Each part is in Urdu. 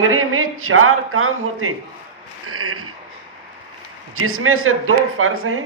عمرے میں 4 کام ہوتے ہیں، جس میں سے 2 فرض ہیں،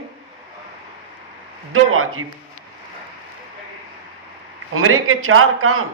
2 واجب۔ عمرے کے 4 کام،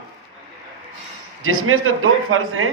جس میں سے 2 فرض ہیں،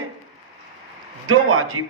2 واجب۔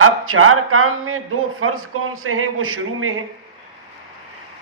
اب 4 کام میں 2 فرض کون سے ہیں؟ وہ شروع میں ہیں۔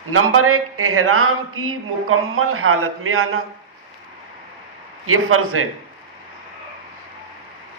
نمبر 1، احرام کی مکمل حالت میں آنا، یہ فرض ہے۔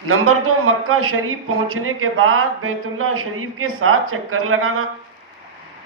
نمبر 2، مکہ شریف پہنچنے کے بعد بیت اللہ شریف کے 7 چکر لگانا،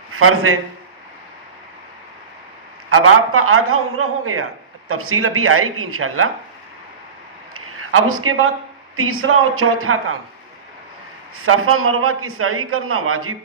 فرض ہے۔ اب آپ کا آدھا عمرہ ہو گیا، تفصیل ابھی آئے گی انشاءاللہ۔ اب اس کے بعد تیسرا اور چوتھا کام، صفا مروہ کی سعی کرنا، واجب۔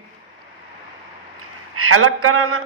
حلق کرانا،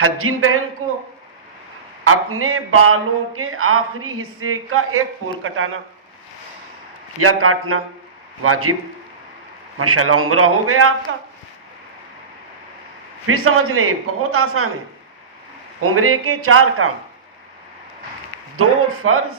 حجین بہن کو اپنے بالوں کے آخری حصے کا ایک پور کٹانا یا کاٹنا، واجب۔ ماشاءاللہ عمرہ ہو گیا آپ کا۔ پھر سمجھ لیں، بہت آسان ہے۔ عمرے کے 4 کام، 2 فرض،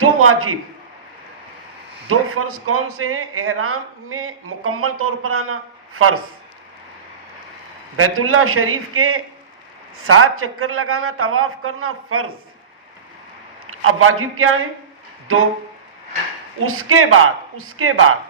2 واجب۔ 2 فرض کون سے ہیں؟ احرام میں مکمل طور پر آنا، فرض۔ بیت اللہ شریف کے 7 چکر لگانا، طواف کرنا، فرض۔ اب واجب کیا ہے؟ 2۔ اس کے بعد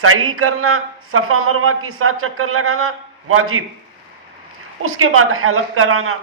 سعی کرنا، صفا مروہ کی 7 چکر لگانا، واجب۔ اس کے بعد حلق کرانا،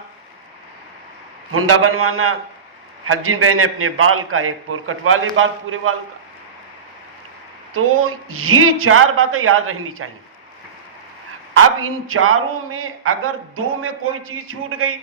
منڈا بنوانا، حجین بہنیں اپنے بال کا ایک پور کٹوا لے، بال پورے بال کا۔ تو یہ 4 باتیں یاد رہنی چاہیے۔ اب ان 4 میں اگر 2 میں کوئی چیز چھوٹ گئی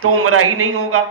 تو عمرہ ہی نہیں ہوگا،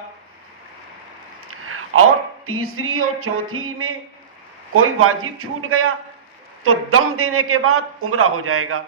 اور تیسری اور چوتھی میں کوئی واجب چھوٹ گیا تو دم دینے کے بعد عمرہ ہو جائے گا۔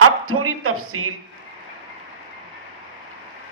اب تھوڑی تفصیل،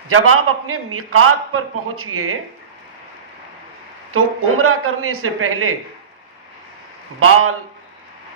جب آپ اپنے میقات پر پہنچیے تو عمرہ کرنے سے پہلے بال،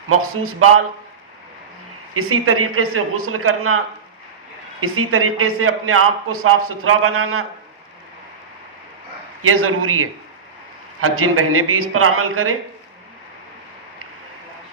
مخصوص بال، اسی طریقے سے غسل کرنا، اسی طریقے سے اپنے آپ کو صاف ستھرا بنانا، یہ ضروری ہے۔ حجین بہنیں بھی اس پر عمل کریں۔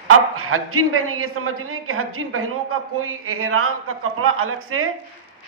اب حجین بہنیں یہ سمجھ لیں کہ حجین بہنوں کا کوئی احرام کا کپڑا الگ سے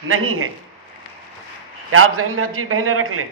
نہیں ہے، کہ آپ ذہن میں حجین بہنیں رکھ لیں،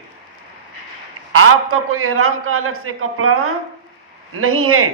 آپ کا کوئی احرام کا الگ سے کپڑا نہیں ہے،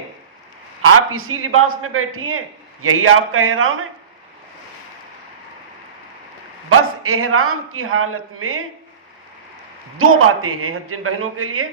آپ اسی لباس میں بیٹھی ہیں، یہی آپ کا احرام ہے۔ بس احرام کی حالت میں 2 باتیں ہیں حجین بہنوں کے لیے۔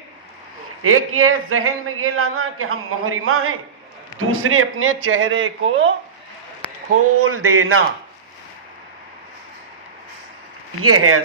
ایک یہ ذہن میں یہ لانا کہ ہم محرمہ ہیں، دوسرے اپنے چہرے کو کھول دینا، یہ ہے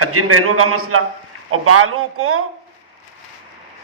حجین بہنوں کا مسئلہ۔ اور بالوں کو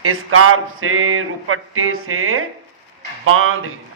اسکارف سے، روپٹے سے باندھ لینا۔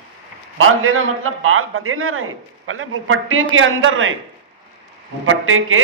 باندھ لینا مطلب بال بندھے نہ رہیں، مطلب روپٹے کے اندر رہیں، روپٹے کے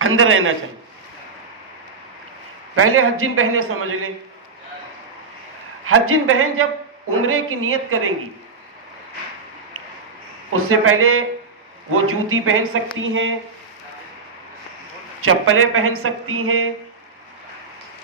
اندر رہنا چاہیے۔ پہلے حجین بہنیں سمجھ لیں، حجین بہن جب عمرے کی نیت کریں گی اس سے پہلے وہ جوتی پہن سکتی ہیں، چپلیں پہن سکتی ہیں،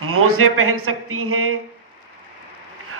موزے پہن سکتی ہیں،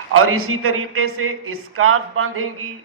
اور اسی طریقے سے اسکارف باندھیں گی،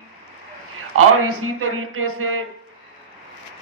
اور اسی طریقے سے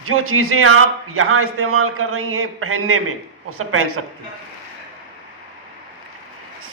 جو چیزیں آپ یہاں استعمال کر رہی ہیں پہننے میں، وہ سب پہن سکتی ہیں۔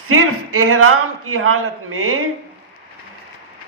صرف احرام کی حالت میں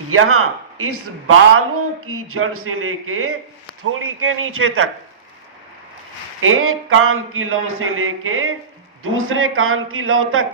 یہاں اس بالوں کی جڑ سے لے کے تھوڑی کے نیچے تک، ایک کان کی لو سے لے کے دوسرے کان کی لو تک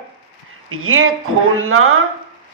یہ کھولنا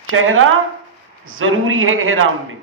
چہرہ ضروری ہے احرام میں،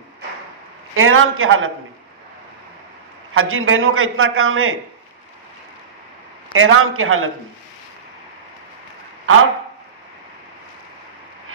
احرام کی حالت میں۔ حجین بہنوں کا اتنا کام ہے احرام کی حالت میں۔ اب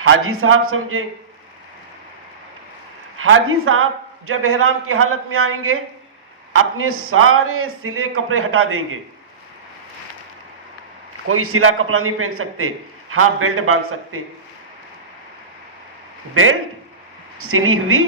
حاجی صاحب سمجھے، حاجی صاحب جب احرام کی حالت میں آئیں گے اپنے سارے سلے کپڑے ہٹا دیں گے، کوئی سلا کپڑا نہیں پہن سکتے، ہاں بیلٹ باندھ سکتے، بیلٹ سلی ہوئی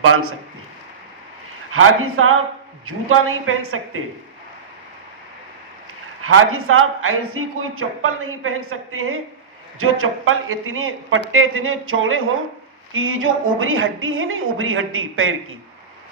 باندھ سکتے۔ حاجی صاحب جوتا نہیں پہن سکتے، حاجی صاحب ایسی کوئی چپل نہیں پہن سکتے ہیں جو چپل اتنے پٹے اتنے چوڑے ہوں کہ یہ جو اوبری ہڈی ہے نا، اوبری ہڈی پیر کی،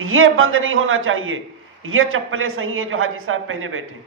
یہ بند نہیں ہونا چاہیے. یہ چپلیں صحیح ہیں جو حاجی صاحب پہنے بیٹھے.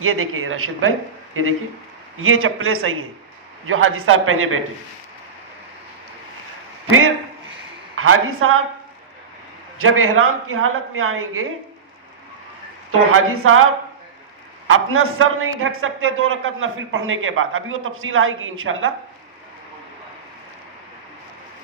یہ دیکھیے راشد بھائی، یہ دیکھیے، یہ چپلیں صحیح ہیں جو حاجی صاحب پہنے بیٹھے. پھر حاجی صاحب جب احرام کی حالت میں آئیں گے تو حاجی صاحب اپنا سر نہیں ڈھک سکتے 2 رکعت نفل پڑھنے کے بعد. ابھی وہ تفصیل آئے گی انشاءاللہ.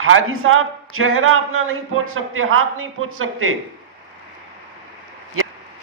حاجی صاحب چہرہ اپنا نہیں پوچھ سکتے، ہاتھ نہیں پوچھ سکتے.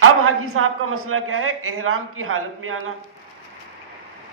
اب حاجی صاحب کا مسئلہ کیا ہے؟ احرام کی حالت میں آنا.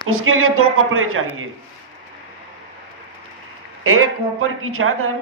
اس کے لیے 2 کپڑے چاہیے، ایک اوپر کی چادر،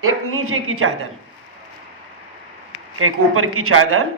ایک نیچے کی چادر. ایک اوپر کی چادر،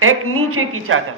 ایک نیچے کی چادر.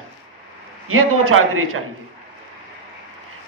یہ 2 چادریں چاہیے.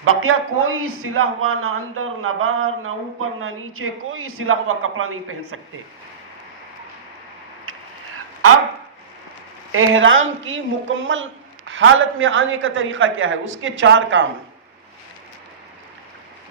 بقیہ کوئی سلا ہوا نہ اندر نہ باہر نہ اوپر نہ نیچے کوئی سلا ہوا کپڑا نہیں پہن سکتے. اب احرام کی مکمل حالت میں آنے کا طریقہ کیا ہے؟ اس کے 4 کام ہیں.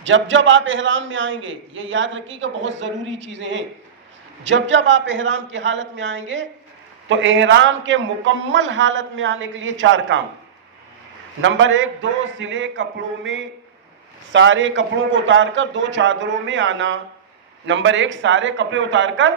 جب آپ احرام میں آئیں گے، یہ یاد رکھیے کہ بہت ضروری چیزیں ہیں. جب آپ احرام کی حالت میں آئیں گے تو احرام کے مکمل حالت میں آنے کے لیے 4 کام. نمبر 1، 2 سلے کپڑوں میں سارے کپڑوں کو اتار کر 2 چادروں میں آنا. نمبر 1، سارے کپڑے اتار کر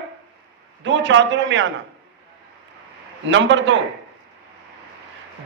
2 چادروں میں آنا. نمبر 2،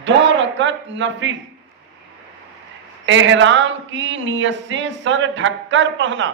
2 رکعت نفل احرام کی نیت سے سر ڈھک کر پڑھنا.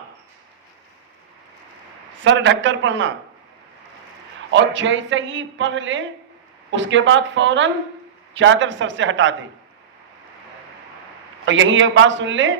سر ڈھک کر پڑھنا، اور جیسے ہی پڑھ لیں اس کے بعد فوراً چادر سر سے ہٹا دیں. اور یہی ایک بات سن لیں،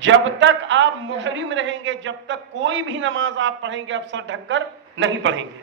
جب تک آپ محرم رہیں گے، جب تک کوئی بھی نماز آپ پڑھیں گے آپ سر ڈھک کر نہیں پڑھیں گے.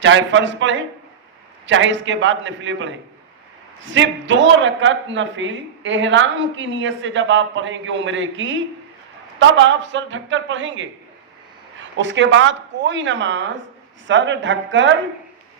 چاہے فرض پڑھیں، چاہے اس کے بعد نفلیں پڑھیں. صرف 2 رکعت نفل احرام کی نیت سے جب آپ پڑھیں گے عمرے کی، تب آپ سر ڈھک کر پڑھیں گے. اس کے بعد کوئی نماز سر ڈھک کر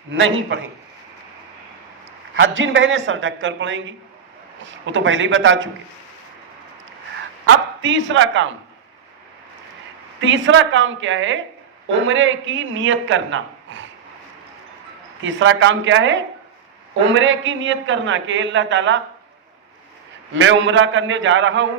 نہیں پڑھیں گے. حجین بہنیں سر ڈھک کر پڑھیں گی، وہ تو پہلے ہی بتا چکے. اب تیسرا کام کیا ہے؟ عمرے کی نیت کرنا. تیسرا کام کیا ہے؟ عمرے کی نیت کرنا کہ اللہ تعالیٰ میں عمرہ کرنے جا رہا ہوں،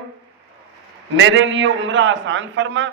میرے لیے عمرہ آسان فرما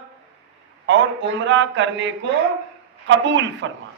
اور عمرہ کرنے کو قبول فرما.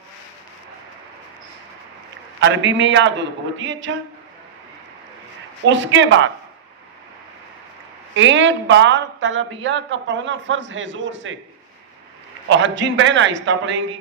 عربی میں یاد ہو تو بہت ہی اچھا. اس کے بعد ایک بار تلبیہ کا پڑھنا فرض ہے زور سے، اور حجین بہن آہستہ پڑھیں گی.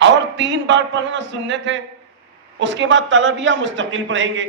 اور 3 بار پڑھنا سنت ہے. اس کے بعد تلبیہ مستقل پڑھیں گے.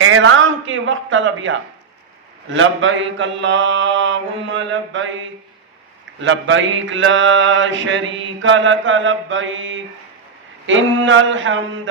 احرام کے وقت تلبیہ لبیک اللہم لبیک لبیک لا شریک لک لبیک ان الحمد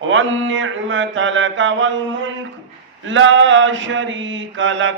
والنعمت لک والملک لا شریک لک.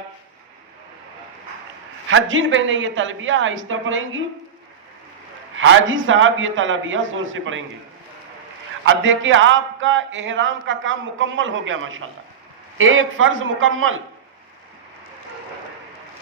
حجین بہنیں یہ تلبیہ آہستہ پڑھیں گی، حاجی صاحب یہ تلبیہ زور سے پڑھیں گے. اب دیکھیے آپ کا احرام کا کام مکمل ہو گیا ماشاءاللہ. ایک فرض مکمل،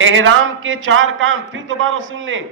احرام کے 4 کام. پھر دوبارہ سن لیں،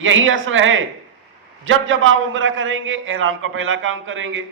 یہی اصل ہے. جب آپ عمرہ کریں گے احرام کا پہلا کام کریں گے.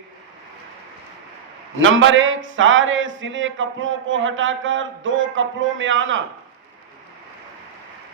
نمبر 1، سارے سلے کپڑوں کو ہٹا کر 2 کپڑوں میں آنا.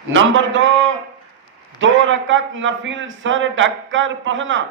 نمبر 2، 2 رکعت نفل سر ڈھک کر پڑھنا.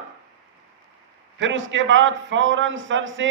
پھر اس کے بعد فوراً سر سے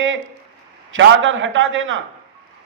چادر ہٹا دینا.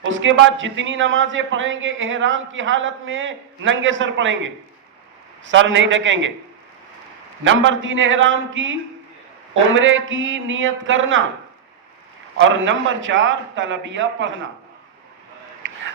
اس کے بعد جتنی نمازیں پڑھیں گے احرام کی حالت میں ننگے سر پڑھیں گے، سر نہیں ڈھکیں گے. نمبر 3، احرام کی عمرے کی نیت کرنا. اور نمبر 4، تلبیہ پڑھنا.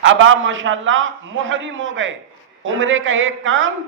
اب آپ ماشاءاللہ محرم ہو گئے. عمرے کا ایک کام،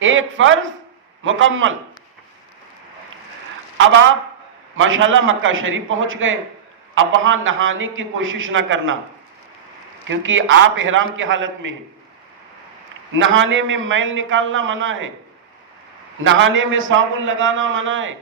ایک فرض مکمل. اب آپ ماشاءاللہ مکہ شریف پہنچ گئے. اب وہاں نہانے کی کوشش نہ کرنا کیونکہ آپ احرام کی حالت میں ہیں. نہانے میں میل نکالنا منع ہے، نہانے میں صابن لگانا منع ہے،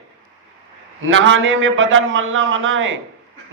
نہانے میں بدن ملنا منع ہے،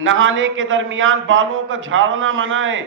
نہانے کے درمیان بالوں کا جھاڑنا منع ہے،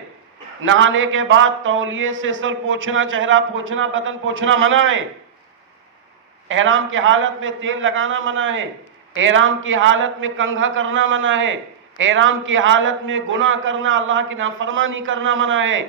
نہانے کے بعد تولیے سے سر پوچھنا، چہرہ پوچھنا، بدن پوچھنا منع ہے، احرام کی حالت میں تیل لگانا منع ہے، احرام کی حالت میں کنگھا کرنا منع ہے، احرام کی حالت میں گناہ کرنا، اللہ کی نافرمانی کرنا منع ہے،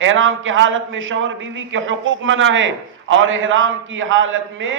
احرام کی حالت میں شوہر بیوی کے حقوق منع ہے، اور احرام کی حالت میں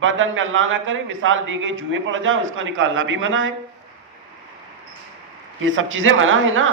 بدن میں اللہ نہ کرے مثال دی گئی جوئیں پڑ جائیں اس کا نکالنا بھی منع ہے۔ یہ سب چیزیں منع ہے نا،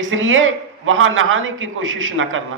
اس لیے وہاں نہانے کی کوشش نہ کرنا۔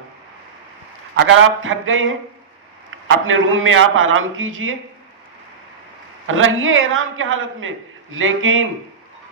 اگر آپ تھک گئے ہیں اپنے روم میں آپ آرام کیجئے، رہیے احرام کی حالت میں، لیکن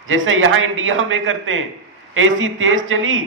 جیسے یہاں انڈیا میں کرتے ہیں، اے سی تیز چلی،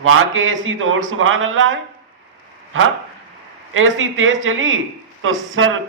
وہاں کے اے سی تو اور سبحان اللہ ہے، ہاں اے سی تیز چلی تو سر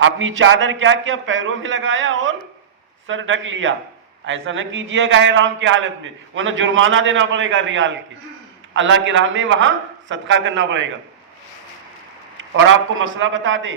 اپنی چادر کیا پیروں میں لگایا اور سر ڈھک لیا۔ ایسا نہ کیجئے گا احرام کی حالت میں، ورنہ جرمانہ دینا پڑے گا ریال کی، اللہ کی راہ میں وہاں صدقہ کرنا پڑے گا۔ اور آپ کو مسئلہ بتا دیں،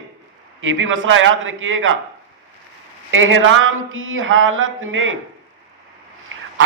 یہ بھی مسئلہ یاد رکھیے گا، احرام کی حالت میں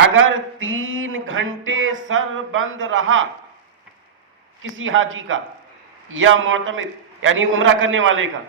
اگر 3 گھنٹے سر بند رہا کسی حاجی کا یا معتمر یعنی عمرہ کرنے والے کا،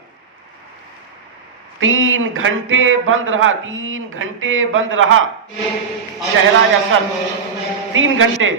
3 گھنٹے بند رہا، 3 گھنٹے بند رہا چہرہ یا سر، 3 گھنٹے،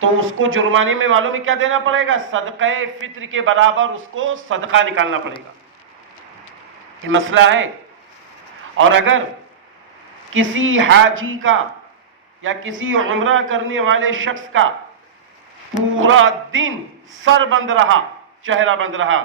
تو اس کو جرمانے میں معلوم ہے کیا دینا پڑے گا؟ صدقہ فطر کے برابر اس کو صدقہ نکالنا پڑے گا۔ یہ مسئلہ ہے۔ اور اگر کسی حاجی کا یا کسی عمرہ کرنے والے شخص کا پورا دن سر بند رہا، چہرہ بند رہا،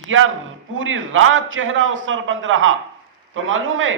یا پوری رات چہرہ اور سر بند رہا، تو معلوم ہے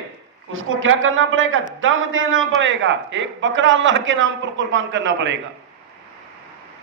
اس کو کیا کرنا پڑے گا؟ دم دینا پڑے گا، ایک بکرا اللہ کے نام پر قربان کرنا پڑے گا۔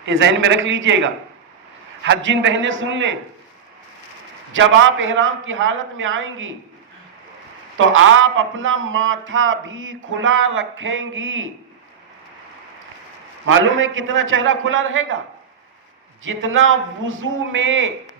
یہ ذہن میں رکھ لیجئے گا۔ حجین بہنیں سن لیں، جب آپ احرام کی حالت میں آئیں گی تو آپ اپنا ماتھا بھی کھلا رکھیں گی۔ معلوم ہے کتنا چہرہ کھلا رہے گا؟ جتنا وضو میں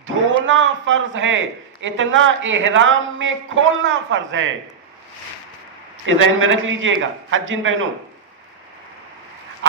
دھونا فرض ہے اتنا احرام میں کھولنا فرض ہے۔ یہ ذہن میں رکھ لیجئے گا حجین بہنوں۔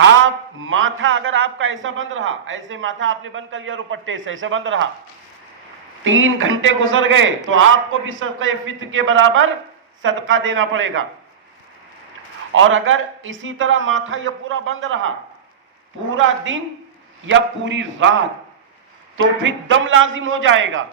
آپ ماتھا اگر آپ کا ایسا بند رہا، ایسے ماتھا آپ نے بند کر لیا روپٹے سے، ایسے بند رہا، 3 گھنٹے گزر گئے تو آپ کو بھی صدقہ فطر کے برابر صدقہ دینا پڑے گا۔ اور اگر اسی طرح ماتھا یہ پورا بند رہا پورا دن یا پوری رات تو پھر دم لازم ہو جائے گا۔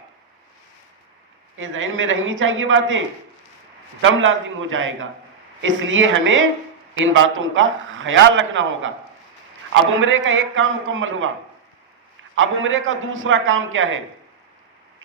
یہ ذہن میں رہنی چاہیے باتیں، دم لازم ہو جائے گا۔ اس لیے ہمیں ان باتوں کا خیال رکھنا ہوگا۔ اب عمرے کا ایک کام مکمل ہوا، اب عمرے کا دوسرا کام کیا ہے؟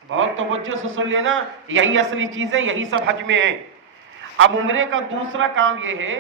بہت توجہ سے سن لینا، یہی اصلی چیز ہے، یہی سب حج میں ہے۔ اب عمرے کا دوسرا کام یہ ہے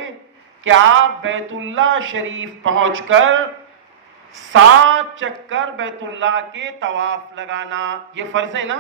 کہ آپ بیت اللہ شریف پہنچ کر 7 چکر بیت اللہ کے طواف لگانا، یہ فرض ہے نا۔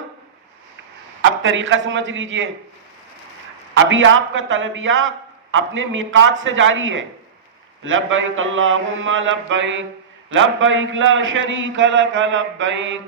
اب طریقہ سمجھ لیجئے، ابھی آپ کا تلبیہ اپنے میقات سے جاری ہے، لبیک اللہم لبیک لبیک لا شریک لک لبیک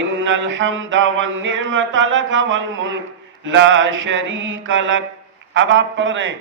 ان الحمد والنعمت لک والملک لا شریک لک۔ اب آپ پڑھ رہے ہیں،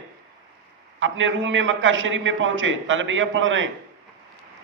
اپنے روم میں مکہ شریف میں پہنچے، تلبیہ پڑھ رہے ہیں،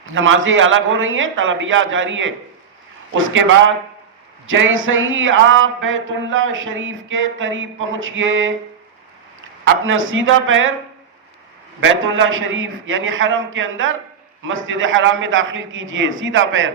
نمازیں الگ ہو رہی ہیں، تلبیہ جاری ہے۔ اس کے بعد جیسے ہی آپ بیت اللہ شریف کے قریب پہنچیے، اپنا سیدھا پیر بیت اللہ شریف یعنی حرم کے اندر مسجد حرام میں داخل کیجئے، سیدھا پیر،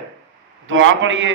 دعا پڑھیے۔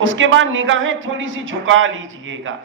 اس کے بعد نگاہیں تھوڑی سی جھکا لیجئے گا۔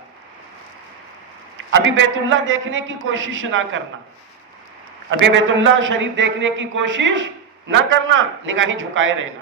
ابھی بیت اللہ دیکھنے کی کوشش نہ کرنا، ابھی بیت اللہ شریف دیکھنے کی کوشش نہ کرنا، نگاہیں جھکائے رہنا،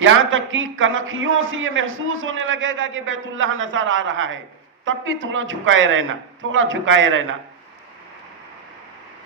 یہاں تک کہ کنکھیوں سے یہ محسوس ہونے لگے گا کہ بیت اللہ نظر آ رہا ہے، تب بھی تھوڑا جھکائے رہنا، تھوڑا جھکائے رہنا۔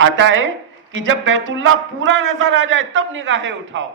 آتا ہے کہ جب بیت اللہ پورا نظر آ جائے تب نگاہیں اٹھاؤ۔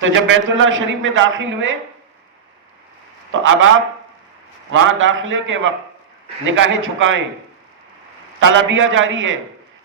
تو جب بیت اللہ شریف میں داخل ہوئے تو اب آپ وہاں داخلے کے وقت نگاہیں جھکائیں، تلبیہ جاری ہے،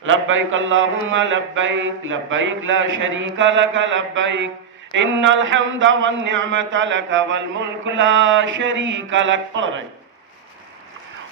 لبیک اللہم لبیک لبیک لا شریک لک لبیک ان الحمد والنعمت لک والملک لا شریک لک، پڑھ رہے ہیں۔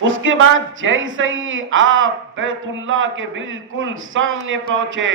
اس کے بعد جیسے ہی آپ بیت اللہ کے بالکل سامنے پہنچے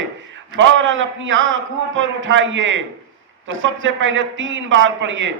فوراً اپنی آنکھ اوپر اٹھائیے تو سب سے پہلے 3 بار پڑھیے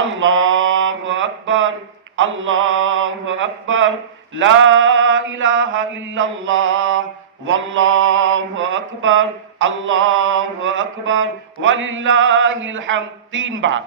اللہ اکبر اللہ اکبر لا الہ الا اللہ واللہ اکبر اللہ اکبر وللہ الحمد 3 بار.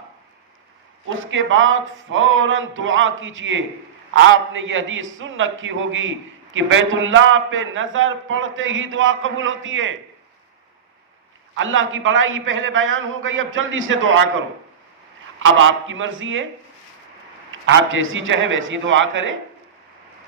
اس کے بعد فوراً دعا کیجئے. آپ نے یہ حدیث سن رکھی ہوگی کہ بیت اللہ پہ نظر پڑتے ہی دعا قبول ہوتی ہے. اللہ کی بڑائی پہلے بیان ہو گئی، اب جلدی سے دعا کرو. اب آپ کی مرضی ہے، آپ جیسی چاہے ویسی دعا کریں.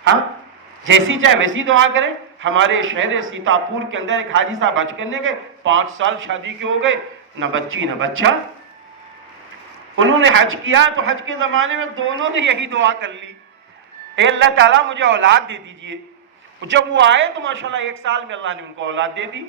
ہاں جیسی چاہے ویسی دعا کریں. ہمارے شہر سیتاپور کے اندر ایک حاجی صاحب حج کرنے گئے، 5 سال شادی کے ہو گئے، نہ بچی نہ بچہ. انہوں نے حج کیا تو حج کے زمانے میں دونوں نے یہی دعا کر لی، اے اللہ تعالیٰ مجھے اولاد دے دیجئے. جب وہ آئے تو ماشاءاللہ 1 سال میں اللہ نے ان کو اولاد دے دی.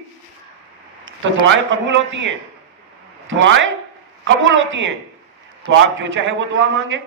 تو دعائیں قبول ہوتی ہیں، دعائیں قبول ہوتی ہیں. تو آپ جو چاہے وہ دعا مانگے.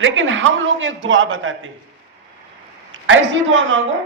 لیکن ہم لوگ ایک دعا بتاتے ہیں، ایسی دعا مانگو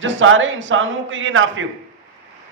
جو سارے انسانوں کے لیے نافع ہو.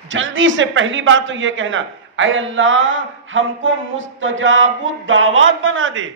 جلدی سے پہلی بات تو یہ کہنا، اے اللہ ہم کو مستجاب الدعوات بنا دے.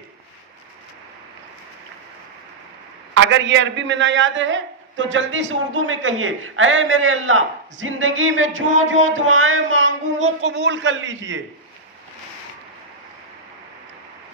اگر یہ عربی میں نہ یاد ہے تو جلدی سے اردو میں کہیے، اے میرے اللہ زندگی میں جو جو دعائیں مانگوں وہ قبول کر لیجئے.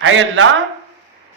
اے اللہ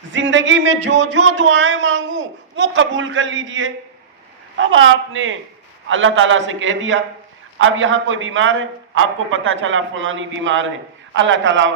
زندگی میں جو جو دعائیں مانگوں وہ قبول کر لیجئے. اب آپ نے اللہ تعالیٰ سے کہہ دیا، اب یہاں کوئی بیمار ہے، آپ کو پتا چلا فلانی بیمار ہے، اللہ تعالیٰ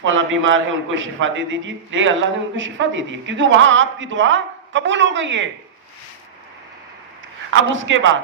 فلاں بیمار ہے ان کو شفا دے دیجیے. لے اللہ نے ان کو شفا دے دی کیونکہ وہاں آپ کی دعا قبول ہو گئی ہے. اب اس کے بعد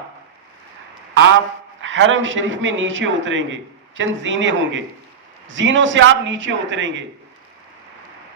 آپ حرم شریف میں نیچے اتریں گے، چند زینے ہوں گے، زینوں سے آپ نیچے اتریں گے.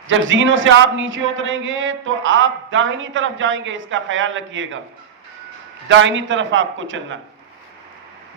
جب زینوں سے آپ نیچے اتریں گے تو آپ داہنی طرف جائیں گے. اس کا خیال رکھیے گا، داہنی طرف آپ کو چلنا.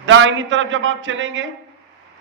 داہنی طرف جب آپ چلیں گے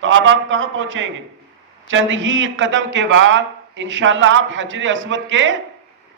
تو اب آپ کہاں پہنچیں گے؟ چند ہی قدم کے بعد انشاءاللہ آپ حجر اسود کے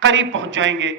قریب پہنچ جائیں گے.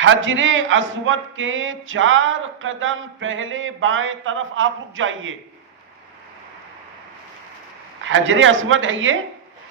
حجر اسود کے 4 قدم پہلے بائیں طرف آپ رک جائیے. حجر اسود ہے یہ،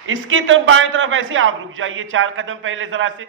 اس کی طرف بائیں طرف ایسے آپ رک جائیے 4 قدم پہلے ذرا سے.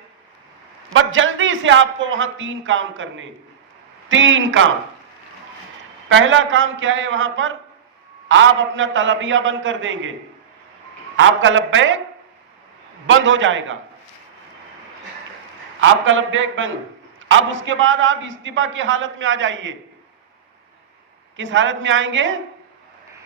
بس جلدی سے آپ کو وہاں 3 کام کرنے، 3 کام. پہلا کام کیا ہے؟ وہاں پر آپ اپنا تلبیہ بند کر دیں گے، آپ کا لبیک بند ہو جائے گا، آپ کا لبیک بند. اب اس کے بعد آپ استبا کی حالت میں آ جائیے. کس حالت میں آئیں گے؟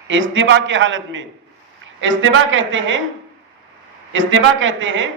استبا کی حالت میں. استبا کہتے ہیں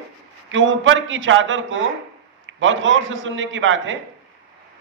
کہ اوپر کی چادر کو، بہت غور سے سننے کی بات ہے،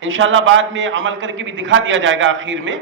انشاءاللہ بعد میں عمل کر کے بھی دکھا دیا جائے گا آخر میں.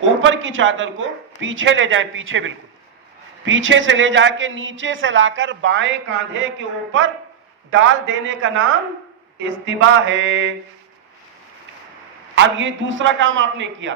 اوپر کی چادر کو پیچھے لے جائیں، پیچھے، بالکل پیچھے سے لے جا کے نیچے سے لا کر بائیں کاندھے کے اوپر ڈال دینے کا نام استبا ہے. اب یہ دوسرا کام آپ نے کیا.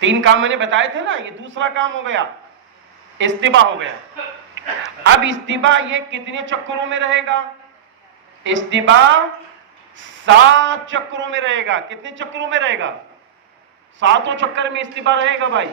3 کام میں نے بتائے تھے نا، یہ دوسرا کام ہو گیا، استبا ہو گیا. اب استبا یہ کتنے چکروں میں رہے گا؟ استبا 7 چکروں میں رہے گا. کتنے چکروں میں رہے گا؟ 7 چکر میں استبا رہے گا بھائی.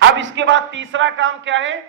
اب اس کے بعد تیسرا کام کیا ہے؟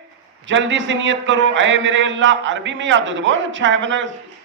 جلدی سے نیت کرو، اے میرے اللہ، عربی میں یاد ہو تو بہت اچھا ہے، ورنہ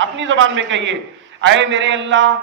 اپنی زبان میں کہیے، اے میرے اللہ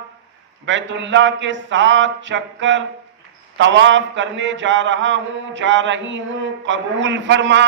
بیت اللہ کے 7 چکر طواف کرنے جا رہا ہوں، جا رہی ہوں، قبول فرما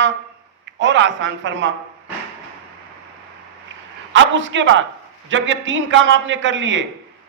اور آسان فرما. اب اس کے بعد جب یہ 3 کام آپ نے کر لیے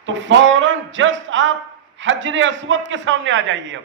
تو فوراً جسٹ آپ حجر اسود کے سامنے آ جائیے. اب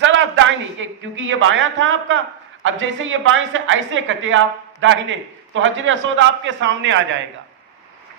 ذرا دائنی، کیونکہ یہ بایاں تھا آپ کا، اب جیسے یہ بائیں سے ایسے کٹے آپ داہنے تو حجر اسود آپ کے سامنے آ جائے گا.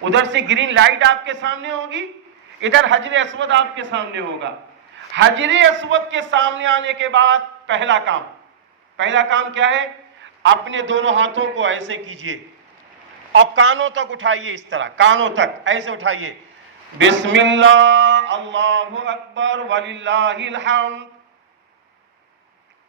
ادھر سے گرین لائٹ آپ کے سامنے ہوگی، ادھر حجر اسود آپ کے سامنے ہوگا. حجر اسود کے سامنے آنے کے بعد پہلا کام کیا ہے؟ اپنے دونوں ہاتھوں کو ایسے کیجئے اور کانوں تک اٹھائیے. اس طرح کانوں تک ایسے اٹھائیے، بسم اللہ اللہ اکبر وللہ الحمد.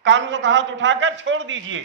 کانوں تک ہاتھ اٹھا کر چھوڑ دیجئے.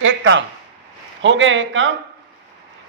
ایک کام ہو گیا. ایک کام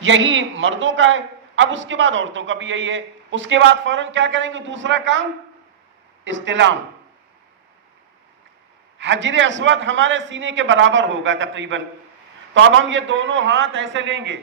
یہی مردوں کا ہے. اب اس کے بعد عورتوں کا بھی یہی ہے. اس کے بعد فوراً کیا کریں گے؟ دوسرا کام استلام. حجر اسود ہمارے سینے کے برابر ہوگا تقریباً. تو اب ہم یہ دونوں ہاتھ ایسے لیں گے,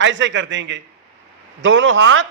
ایسے کر دیں گے, دونوں ہاتھ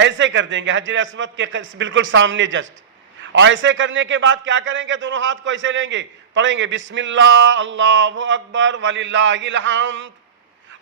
ایسے کر دیں گے حجر اسود کے بالکل سامنے جسٹ. اور ایسے کرنے کے بعد کیا کریں گے؟ دونوں ہاتھ کو ایسے لیں گے, پڑھیں گے بسم اللہ اللہ اکبر وللہ الحمد,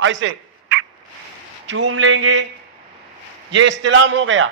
ایسے چوم لیں گے. یہ استلام ہو گیا.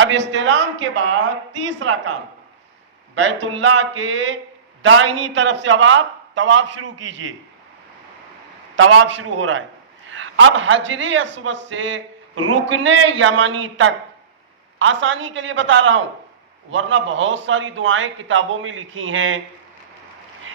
اب استلام کے بعد تیسرا کام, بیت اللہ کے دائنی طرف سے اب آپ طواف شروع کیجئے. طواف شروع ہو رہا ہے. اب حجر اسود سے رکن یمنی تک, آسانی کے لیے بتا رہا ہوں, ورنہ بہت ساری دعائیں کتابوں میں لکھی ہیں,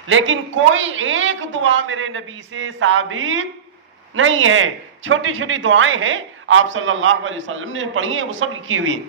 لیکن کوئی ایک دعا میرے نبی سے ثابت نہیں ہے. چھوٹی چھوٹی دعائیں ہیں, آپ صلی اللہ علیہ وسلم نے پڑھی ہیں, وہ سب لکھی ہوئی ہیں.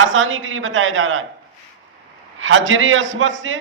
آسانی کے لیے بتایا جا رہا ہے. حجر اسود سے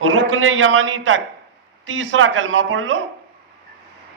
رکن یمنی تک تیسرا کلمہ پڑھ لو,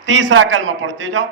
تیسرا کلمہ پڑھتے جاؤ.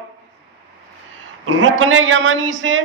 رکن یمنی سے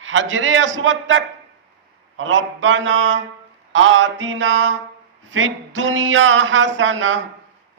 حجر اسود تک ربنا آتنا فی الدنیا حسنہ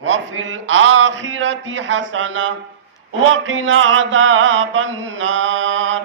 وفی الآخرۃ حسنہ وقنا عذاب النار.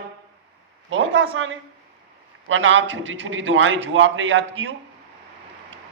بہت آسان ہے. ورنہ آپ چھوٹی چھوٹی دعائیں جو آپ نے یاد کی ہوں,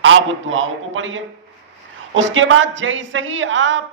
آپ اس دعاؤں کو پڑھیے. اس کے بعد جیسے ہی آپ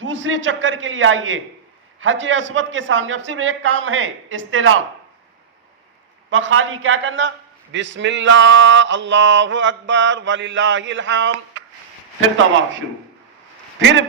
دوسرے چکر کے لیے آئیے حجر اسود کے سامنے, اب صرف ایک کام ہے استلام. بخالی کیا کرنا؟ بسم اللہ اللہ اکبر وللہ الحمد. پھر طواف شروع, پھر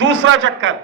دوسرا چکر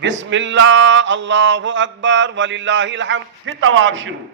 بسم اللہ اللہ اکبر وللہ الحمد, پھر طواف شروع.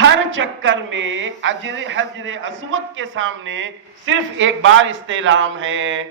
ہر چکر میں حجر اسود کے سامنے صرف ایک بار استعلام ہے.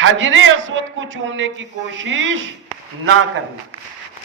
حجر اسود کو چومنے کی کوشش نہ کرنا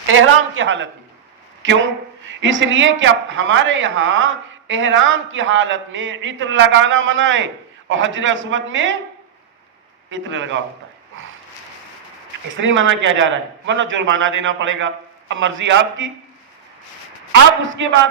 احرام کی حالت میں. کیوں؟ اس لیے کہ اب ہمارے یہاں احرام کی حالت میں عطر لگانا منع ہے, اور حجر اسود میں عطر لگا ہوتا ہے, اس لیے منع کیا جا رہا ہے, ورنہ جرمانہ دینا پڑے گا. اب مرضی آپ کی. اب اس کے بعد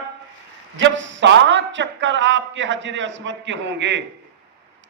جب 7 چکر آپ کے حجر اسود کے ہوں گے,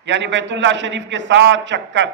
یعنی بیت اللہ شریف کے 7 چکر,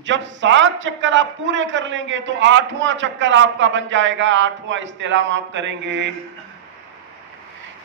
جب 7 چکر آپ پورے کر لیں گے تو 8واں چکر آپ کا بن جائے گا, 8واں استعلام آپ کریں گے.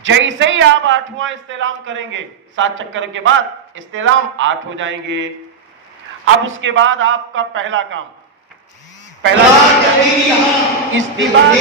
جیسے ہی آپ 8واں استعلام کریں گے, 7 چکر کے بعد استعلام 8 ہو جائیں گے. اب اس کے بعد آپ کا پہلا کام, پہلا استباع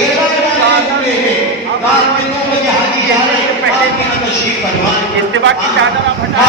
کی چادر آپ ہٹا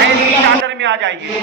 ایسی چادر میں آ جائیے.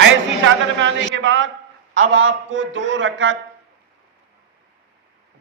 ایسی چادر میں آنے کے بعد اب آپ کو 2 رکعت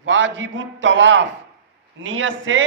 واجب الطواف, نیت سے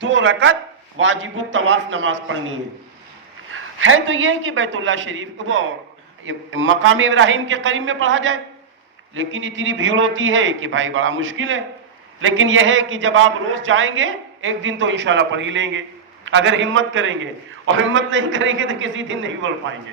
2 رکعت واجب الطواف نماز پڑھنی ہے. تو یہ کہ بیت اللہ شریف وہ مقام ابراہیم کے قریب میں پڑھا جائے, لیکن اتنی بھیڑ ہوتی ہے کہ بھائی بڑا مشکل ہے. لیکن یہ ہے کہ جب آپ روز جائیں گے ایک دن تو انشاءاللہ پڑھ ہی لیں گے, اگر ہمت کریں گے. اور ہمت نہیں کریں گے تو کسی دن نہیں پڑھ پائیں گے.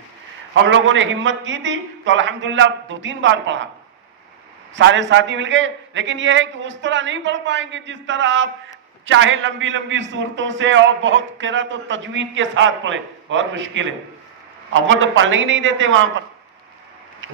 ہم لوگوں نے ہمت کی تھی تو الحمدللہ 2-3 بار پڑھا, سارے ساتھی مل گئے. لیکن یہ ہے کہ اس طرح نہیں پڑھ پائیں گے جس طرح آپ چاہے لمبی لمبی صورتوں سے اور بہت قرأت و تجوید کے ساتھ پڑھیں, بہت مشکل ہے. اور وہ تو پڑھنے ہی نہیں دیتے وہاں پر.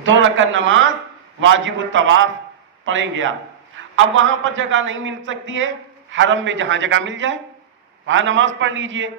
2 رکعت نماز واجب الطواف پڑھیں گے آپ. اب وہاں پر جگہ نہیں مل سکتی ہے, حرم میں جہاں جگہ مل جائے وہاں نماز پڑھ لیجئے.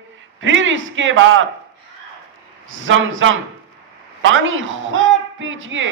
پھر اس کے بعد زمزم پانی خوب پیجئے.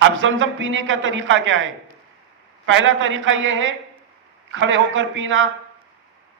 اب زمزم پینے کا طریقہ کیا ہے؟ پہلا طریقہ یہ ہے کھڑے ہو کر پینا,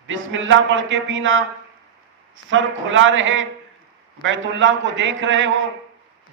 بسم اللہ پڑھ کے پینا, سر کھلا رہے, بیت اللہ کو دیکھ رہے ہو,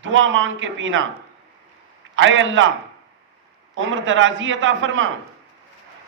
دعا مانگ کے پینا. اے اللہ عمر درازی عطا فرما,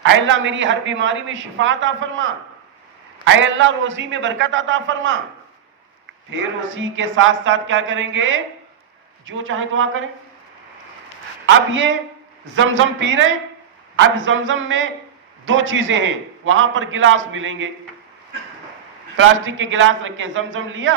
اے اللہ میری ہر بیماری میں شفا عطا فرما, اے اللہ روزی میں برکت عطا فرما. پھر اسی کے ساتھ ساتھ کیا کریں گے؟ جو چاہے دعا کریں. اب یہ زمزم پی رہے, اب زمزم میں 2 چیزیں ہیں, وہاں پر گلاس ملیں گے, پلاسٹک کے گلاس رکھے, زمزم لیا,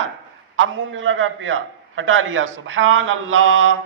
اب منہ میں لگا پیا, ہٹا لیا سبحان اللہ،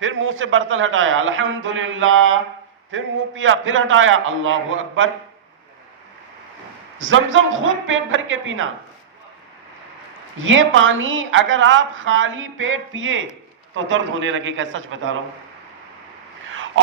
پھر منہ سے برتن ہٹایا الحمدللہ، پھر منہ پیا، پھر ہٹایا اللہ اکبر۔ زمزم خوب پیٹ بھر کے پینا۔ یہ پانی اگر آپ خالی پیٹ پیے تو درد ہونے لگے گا، سچ بتا رہا ہوں۔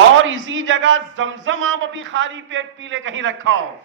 اور اسی جگہ زمزم آپ ابھی خالی پیٹ پی لے، کہیں رکھا ہو،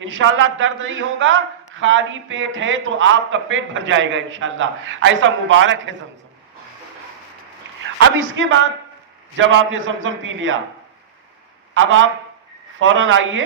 انشاءاللہ درد نہیں ہوگا، خالی پیٹ ہے تو آپ کا پیٹ بھر جائے گا انشاءاللہ، ایسا مبارک ہے زمزم۔ اب اس کے بعد جب آپ نے زمزم پی لیا، اب آپ فوراً آئیے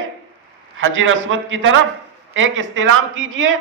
حجر اسود کی طرف، ایک استلام کیجئے،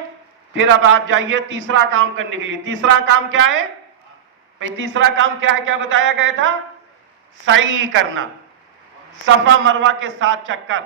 پھر اب آپ جائیے تیسرا کام کرنے کے لیے۔ تیسرا کام کیا ہے بھئی؟ تیسرا کام کیا ہے؟ کیا بتایا گیا تھا؟ سعی کرنا، صفا مروہ کے 7 چکر،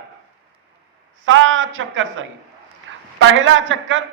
7 چکر سعی۔ پہلا چکر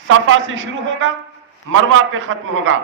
صفا سے شروع ہوگا، مروہ پہ ختم ہوگا،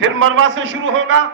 پھر مروہ سے شروع ہوگا،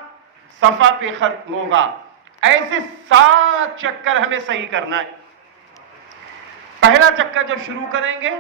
صفا پہ ختم ہوگا، ایسے 7 چکر ہمیں صحیح کرنا ہے۔ پہلا چکر جب شروع کریں گے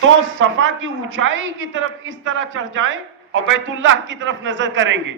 تو صفا کی اونچائی کی طرف اس طرح چڑھ جائیں اور بیت اللہ کی طرف نظر کریں گے،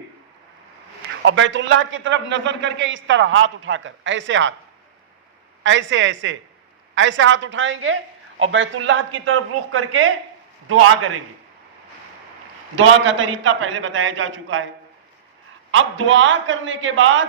اور بیت اللہ کی طرف نظر کر کے اس طرح ہاتھ اٹھا کر، ایسے ہاتھ، ایسے ہاتھ اٹھائیں گے اور بیت اللہ کی طرف رخ کر کے دعا کریں گے۔ دعا کا طریقہ پہلے بتایا جا چکا ہے۔ اب دعا کرنے کے بعد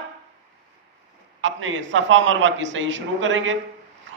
اپنے صفا مروہ کی سعی شروع کریں گے۔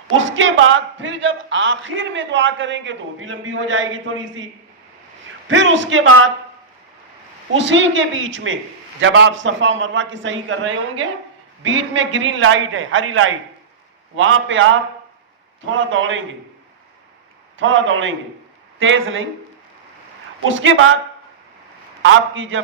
اس کے بعد پھر جب آخر میں دعا کریں گے تو وہ بھی لمبی ہو جائے گی تھوڑی سی۔ پھر اس کے بعد اسی کے بیچ میں جب آپ صفا مروہ کی سعی کر رہے ہوں گے، بیچ میں گرین لائٹ ہے، ہری لائٹ، وہاں پہ آپ تھوڑا دوڑیں گے، تیز نہیں۔ اس کے بعد آپ کی جب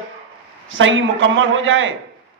سعی مکمل ہو جائے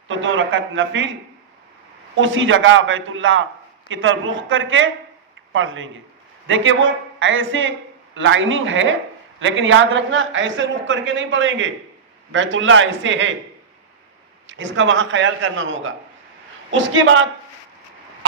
تو 2 رکعت نفل اسی جگہ بیت اللہ کی طرف رخ کر کے پڑھ لیں گے۔ دیکھیں وہ ایسے لائننگ ہے، لیکن یاد رکھنا ایسے رخ کر کے نہیں پڑھیں گے، بیت اللہ ایسے ہے، اس کا وہاں خیال کرنا ہوگا۔ اس کے بعد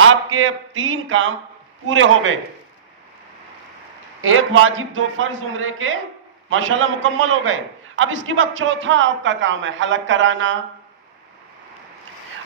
آپ کے 3 کام پورے ہو گئے، 1 واجب 2 فرض عمرے کے ماشاءاللہ مکمل ہو گئے۔ اب اس کے بعد چوتھا آپ کا کام ہے حلق کرانا۔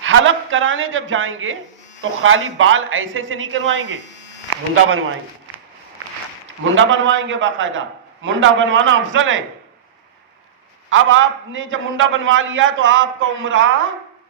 حلق کرانے جب جائیں گے تو خالی بال ایسے سے نہیں کروائیں گے، منڈا بنوائیں گے باقاعدہ، منڈا بنوانا افضل ہے۔ اب آپ نے جب منڈا بنوا لیا تو آپ کا عمرہ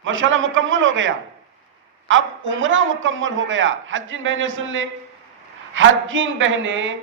ماشاءاللہ مکمل ہو گیا۔ اب عمرہ مکمل ہو گیا، حجین بہنیں سن لیں، حجین بہنیں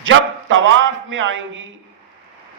جب طواف میں آئیں گی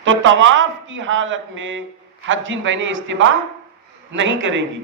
تو طواف کی حالت میں حجین بہنیں استباح نہیں کریں گی۔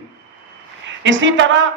اسی طرح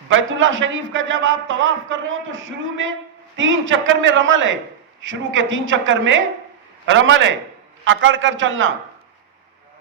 بیت اللہ شریف کا جب آپ طواف کر رہے ہو تو شروع میں 3 چکر میں رمل ہے، شروع کے 3 چکر میں رمل ہے، اکڑ کر چلنا۔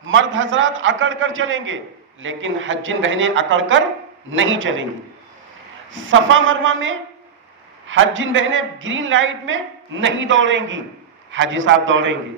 مرد حضرات اکڑ کر چلیں گے، لیکن حجین بہنیں اکڑ کر نہیں چلیں گی۔ صفا مروہ میں حجین بہنیں گرین لائٹ میں نہیں دوڑیں گی، حاجی صاحب دوڑیں گے۔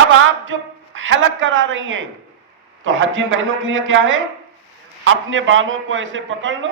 اب آپ جب حلق کرا رہی ہیں تو حجین بہنوں کے لیے کیا ہے؟ اپنے بالوں کو ایسے پکڑ لو،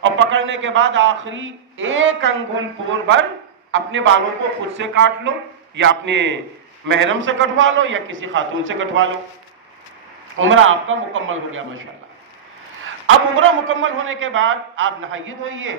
اور پکڑنے کے بعد آخری 1 انگل پور بھر اپنے بالوں کو خود سے کاٹ لو، یا اپنے محرم سے کٹوا لو، یا کسی خاتون سے کٹوا لو۔ عمرہ آپ کا مکمل ہو گیا ماشاءاللہ۔ اب عمرہ مکمل ہونے کے بعد آپ نہائیے دھوئیے،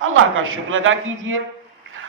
اللہ کا شکر ادا کیجئے۔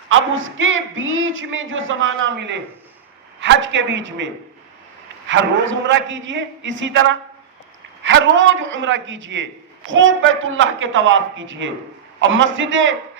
اب اس کے بیچ میں جو زمانہ ملے، حج کے بیچ میں ہر روز عمرہ کیجئے، اسی طرح ہر روز عمرہ کیجئے، خوب بیت اللہ کے طواف کیجئے، اور مسجد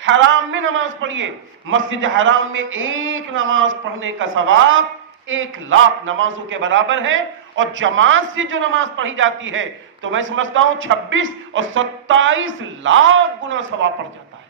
حرام میں نماز پڑھیے۔ مسجد حرام میں 1 نماز پڑھنے کا ثواب 1,00,000 نمازوں کے برابر ہے، اور جماعت سے جو نماز پڑھی جاتی ہے تو میں سمجھتا ہوں 26 اور 27 لاکھ گنا ثواب پڑ جاتا ہے۔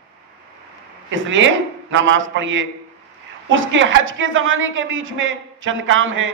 اس لیے نماز پڑھیے۔ اس کے حج کے زمانے کے بیچ میں چند کام ہیں،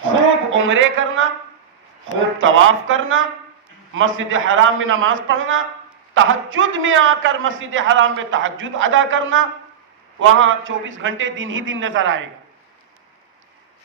خوب عمرے کرنا، خوب طواف کرنا، مسجد حرام میں نماز پڑھنا، تہجد میں آ کر مسجد حرام میں تہجد ادا کرنا، وہاں 24 گھنٹے دن ہی دن نظر آئے گا۔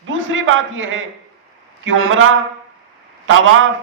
دوسری بات یہ ہے کہ عمرہ طواف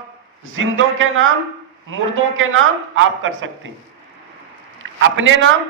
زندوں کے نام، مردوں کے نام آپ کر سکتے ہیں، اپنے نام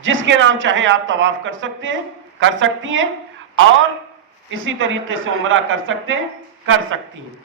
جس کے نام چاہے آپ طواف کر سکتے ہیں، کر سکتی ہیں، اور اسی طریقے سے عمرہ کر سکتے ہیں، کر سکتی ہیں۔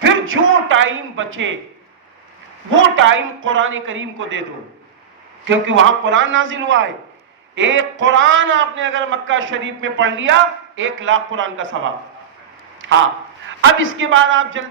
پھر جو ٹائم بچے وہ ٹائم قرآن کریم کو دے دو، کیونکہ وہاں قرآن نازل ہوا ہے۔ ایک قرآن آپ نے اگر مکہ شریف میں پڑھ لیا 1 لاکھ قرآن کا ثواب۔ ہاں اب اس کے بعد آپ جلدی